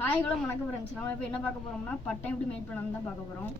Hi கூட வணக்கம் friends. நம்ம இப்போ என்ன பார்க்க போகிறோம்னா பட்டம் எப்படி மேட் பண்ணணும்னு தான் பார்க்க போகிறோம்.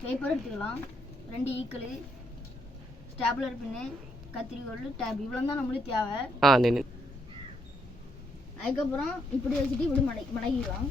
பேப்பர் எடுத்துக்கலாம், 2 ஈக்களு, ஸ்டாப்லர் பின்னு, கத்திரிக்கோல், டேப், இவ்வளோ தான் நம்மளுக்கு தேவை. அதுக்கப்புறம் இப்படி வச்சுட்டு இப்படி மடக்கிக்கலாம்.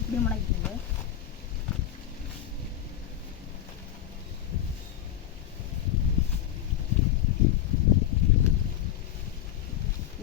இப்படி மடக்கிக்கோங்க.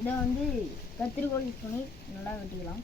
இதை வந்து கத்திரிக்கோல் யூஸ் பண்ணி நல்லா வெட்டிக்கலாம்.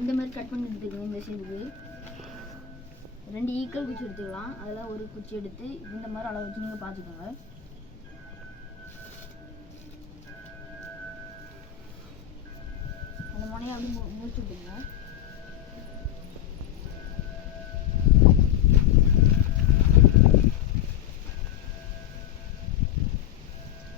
இந்த மாதிரி கட் பண்ணி எடுத்துக்கணும். இந்த ஷேப்புக்கு 2 ஈக்வல் குச்சி எடுத்துக்கலாம். அதில் ஒரு குச்சி எடுத்து இந்த மாதிரி அளவு வச்சு நீங்கள் பார்த்துக்கோங்க. அந்த முனையை அப்படி முடிச்சு விட்டுங்க.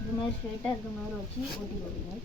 இது மாதிரி ஸ்ட்ரெயிட்டாக இருக்கிற மாதிரி வச்சு ஓட்டி போடுங்க.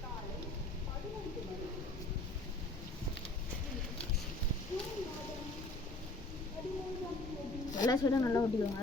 எல்லா சைடும் நல்லா ஒட்டிக்கோங்க.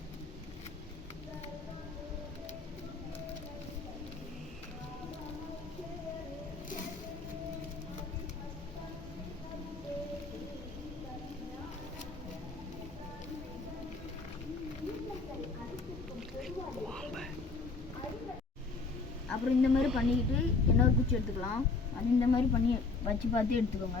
அப்புறம் இந்த மாதிரி பண்ணிக்கிட்டு இன்னொரு குச்சி எடுத்துக்கலாம். அது இந்த மாதிரி பண்ணி வச்சு பார்த்து எடுத்துக்கோங்க.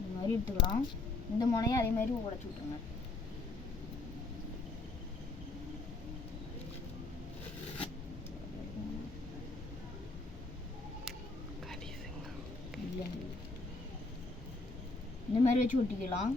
இந்த மாதிரி எடுத்துக்கலாம். இந்த முனையை அதே மாதிரி உடைச்சு விட்டுருங்க. இந்த மாதிரி வச்சு ஒட்டிக்கலாம்.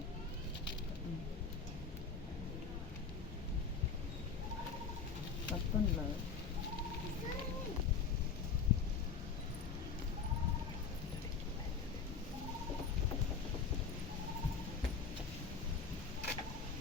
கட் பண்ணல.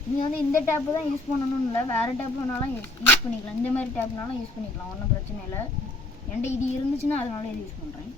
நீங்கள் வந்து இந்த டேப்பு தான் யூஸ் பண்ணணும்னு இல்லை, வேறு டேப் வேணாலும் யூஸ் பண்ணிக்கலாம். இந்த மாதிரி டேப்னாலும் யூஸ் பண்ணிக்கலாம், ஒன்றும் பிரச்சனை இல்லை. என்கிட்ட இது இருந்துச்சுன்னா அதனால இது யூஸ் பண்ணுறேன்.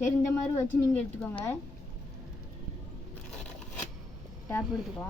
சரி, இந்த மாதிரி வச்சு நீங்கள் எடுத்துக்கோங்க. டேப் எடுத்துக்கோ.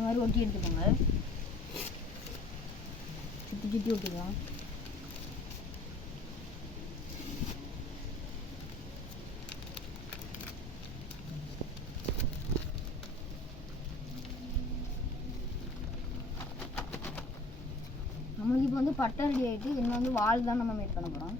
இந்த மாதிரி ஒட்டி எடுத்துக்கோங்க. சுற்றி சுற்றி ஒட்டிக்கலாம். நம்மளுக்கு இப்போ வந்து பட்டம் ரெடி ஆகிட்டு, இன்னும் வந்து வால் தான் நம்ம மேட் பண்ண போகிறோம்.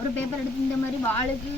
ஒரு பேப்பர் எடுத்து இந்த மாதிரி வாளுக்கு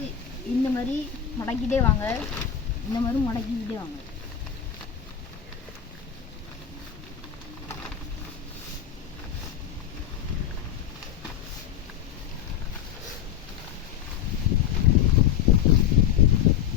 இந்த மாதிரி மடக்கிட்டே வாங்க. இந்த மாதிரி மடக்கிக்கிட்டே வாங்க.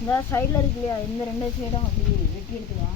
இந்த சைடில் இருக்கு இல்லையா, இந்த 2 சைடும் அப்படி வெட்டி எடுத்துக்கலாம்.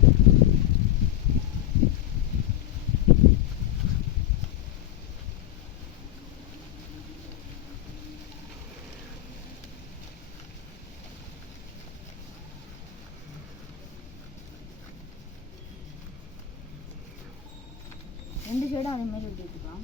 சைடும் அதே மாதிரி வெட்டி எடுத்துக்கலாம்.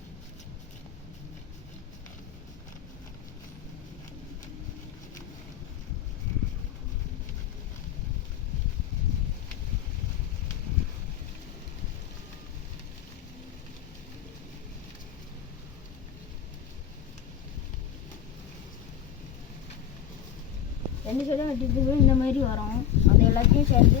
ரெண்டு சைடும் வெட்டிட்டு இந்த மாதிரி வரும். அது எல்லாத்தையும் சேர்ந்து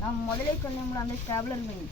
நான் முதலே சொன்னோம்ல அந்த ஸ்டாப்லர் பின்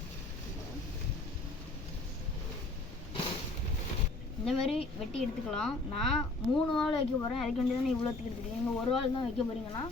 இந்த மாதிரி வெட்டி எடுத்துக்கலாம். நான் 3 வால் வைக்க போகிறேன். அதுக்கு வேண்டி தானே இவ்வளோத்துக்கு எடுத்துக்கிறேன். நீங்கள் 1 வால் தான் வைக்க போகிறீங்கன்னா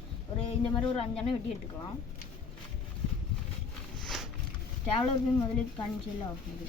இந்த மாதிரி ஒரு 5 எண்ணெய் வெட்டி எடுத்துக்கலாம். ஸ்டாப்லர் பின் முதலே காணிச்சில்ல ஆகுது.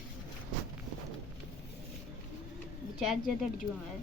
இது சேர்த்து அடிச்சுக்கோங்க.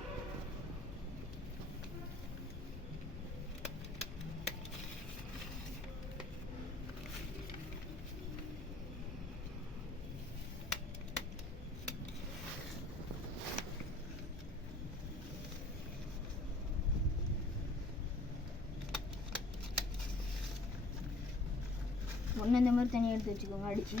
ஒன்று இந்த மாதிரி தனியாக எடுத்து வச்சுக்கோங்க அடித்து.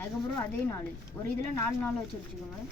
அதுக்கப்புறம் அதே 4 ஒரு இதில் 4 வச்சு வச்சுக்கோங்க.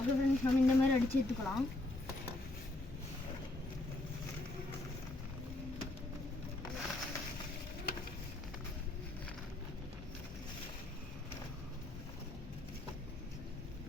ஓகே ஃப்ரெண்ட்ஸ், நம்ம இந்த மாதிரி அடித்து எடுத்துக்கலாம்.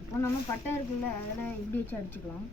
இப்போ நம்ம பட்டை இருக்குல்ல அதில் இப்படி வச்சு அடிச்சுக்கலாம்.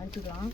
அடிச்சுக்கலாம்.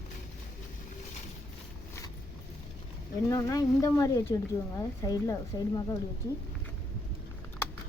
என்னன்னா இந்த மாதிரி வச்சு அடிச்சுக்கோங்க. சைடு மாக்க அப்படி வச்சு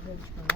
அடிச்சுக்கோங்க.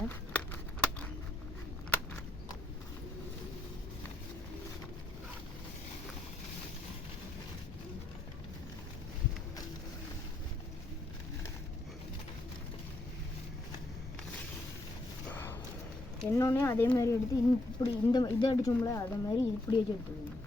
என்னொன்னே அதே மாதிரி எடுத்து இப்படி இதை அடிச்சோம்ல அதே மாதிரி இப்படி வச்சு எடுத்துக்கோங்க.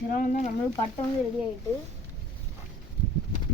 இதெல்லாம் வந்து நம்மளுக்கு பட்டை வந்து ரெடி ஆகிட்டு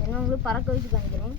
எல்லாம் உங்களுக்கு பறக்க வச்சு காமிக்கிறேன்.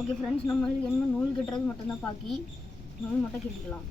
ஓகே ஃப்ரெண்ட்ஸ், நம்ம என்ன நூல் கட்டுறது மட்டும்தான் பாக்கி. நூல் மட்டும் கட்டிக்கலாம்.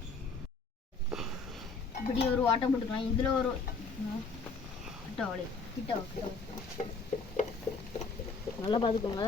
இப்படி ஒரு வாட்டம் போட்டுக்கலாம். இதில் ஒரு கிட்ட நல்லா பார்த்துக்கோங்க.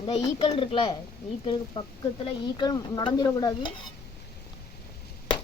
இந்த ஈக்கள் இருக்குல்ல, ஈக்களுக்கு பக்கத்தில் ஈக்கள் நடந்துடக்கூடாது.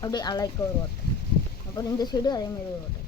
அப்படியே அலைக்க ஒரு வாட்டை. அப்புறம் இந்த சைடு அதே மாதிரி ஒரு வாட்டை.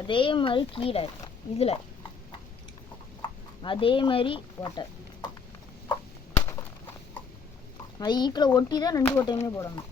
அதே மாதிரி கீழே இதில் அதே மாதிரி ஓட்டை. அது ஈக்கில் ஒட்டி தான் 2 ஓட்டையுமே போடணும்.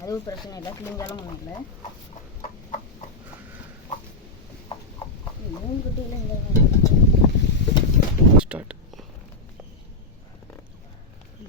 அது ஒரு பிரச்சனை இல்லை, கிழிஞ்சாலும் ஒன்றும் இல்லை. 3 கட்டியில்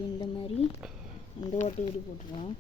இந்த மாதிரி இந்த ஓட்டை இப்படி போட்டுருவோம்.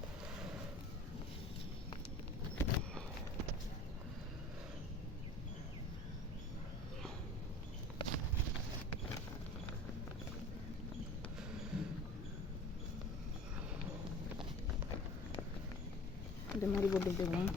இந்த மாதிரி போட்டுக்கலாம்.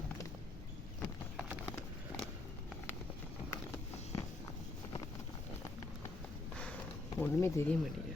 ஒன்றுமே தெரிய மாட்டேங்குது.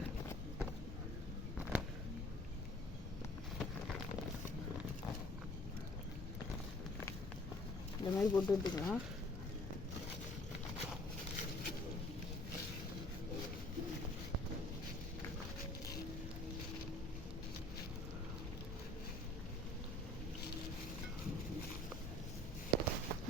மாதிரி போட்டு விட்டுக்கலாம்.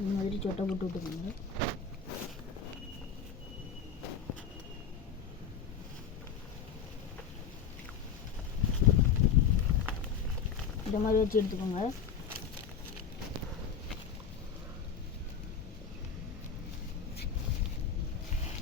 இந்த மாதிரி சொட்டை போட்டு விட்டுக்கோங்க. இந்த மாதிரி வச்சு எடுத்துக்கோங்க.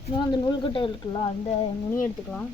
இன்னும் அந்த நூல்கட்டை இருக்குல்ல, அந்த நுனி எடுத்துக்கலாம்.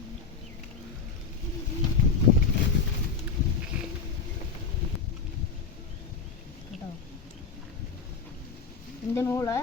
இந்த நூலை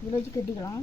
இதில் வச்சு கட்டிக்கலாம்.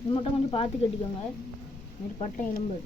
இது மட்டும் கொஞ்சம் பார்த்து கட்டிக்கோங்க, இது பட்டை எலும்பு.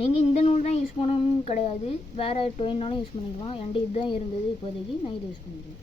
நீங்கள் இந்த நூல் தான் யூஸ் பண்ணணும்னு கிடையாது, வேறு டொயின்னாலும் யூஸ் பண்ணிக்கலாம். என்கிட்ட இதுதான் இருந்தது இப்போதைக்கு, நான் இதை யூஸ் பண்ணிக்கிறேன்.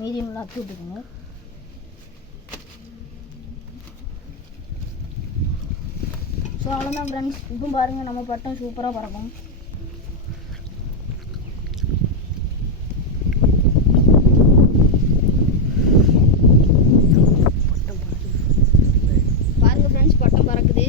மீதி நூல் அத்து விட்டுக்கோங்க. ஸோ அவ்வளோதான் ஃப்ரெண்ட்ஸ். இப்போ பாருங்கள், நம்ம பட்டம் சூப்பராக பறக்கும். பாருங்கள் ஃப்ரெண்ட்ஸ், பட்டம் பறக்குது.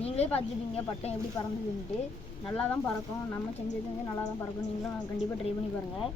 நீங்களே பார்த்துருப்பீங்க பட்டம் எப்படி பறந்துதுன்ட்டு. நல்லா தான் பறக்கும், நம்ம செஞ்சது வந்து நல்லா தான் பறக்கும். நீங்களும் கண்டிப்பாக ட்ரை பண்ணி பாருங்கள்.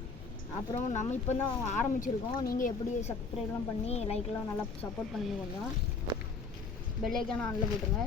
அப்புறம் நம்ம இப்போ தான் ஆரம்பிச்சிருக்கோம். நீங்கள் எப்படி சப்ஸ்கிரைப்லாம் பண்ணி லைக்லாம் நல்லா சப்போர்ட் பண்ணி கொஞ்சம் பெல் ஐக்கான ஆனில் போட்டுருங்க.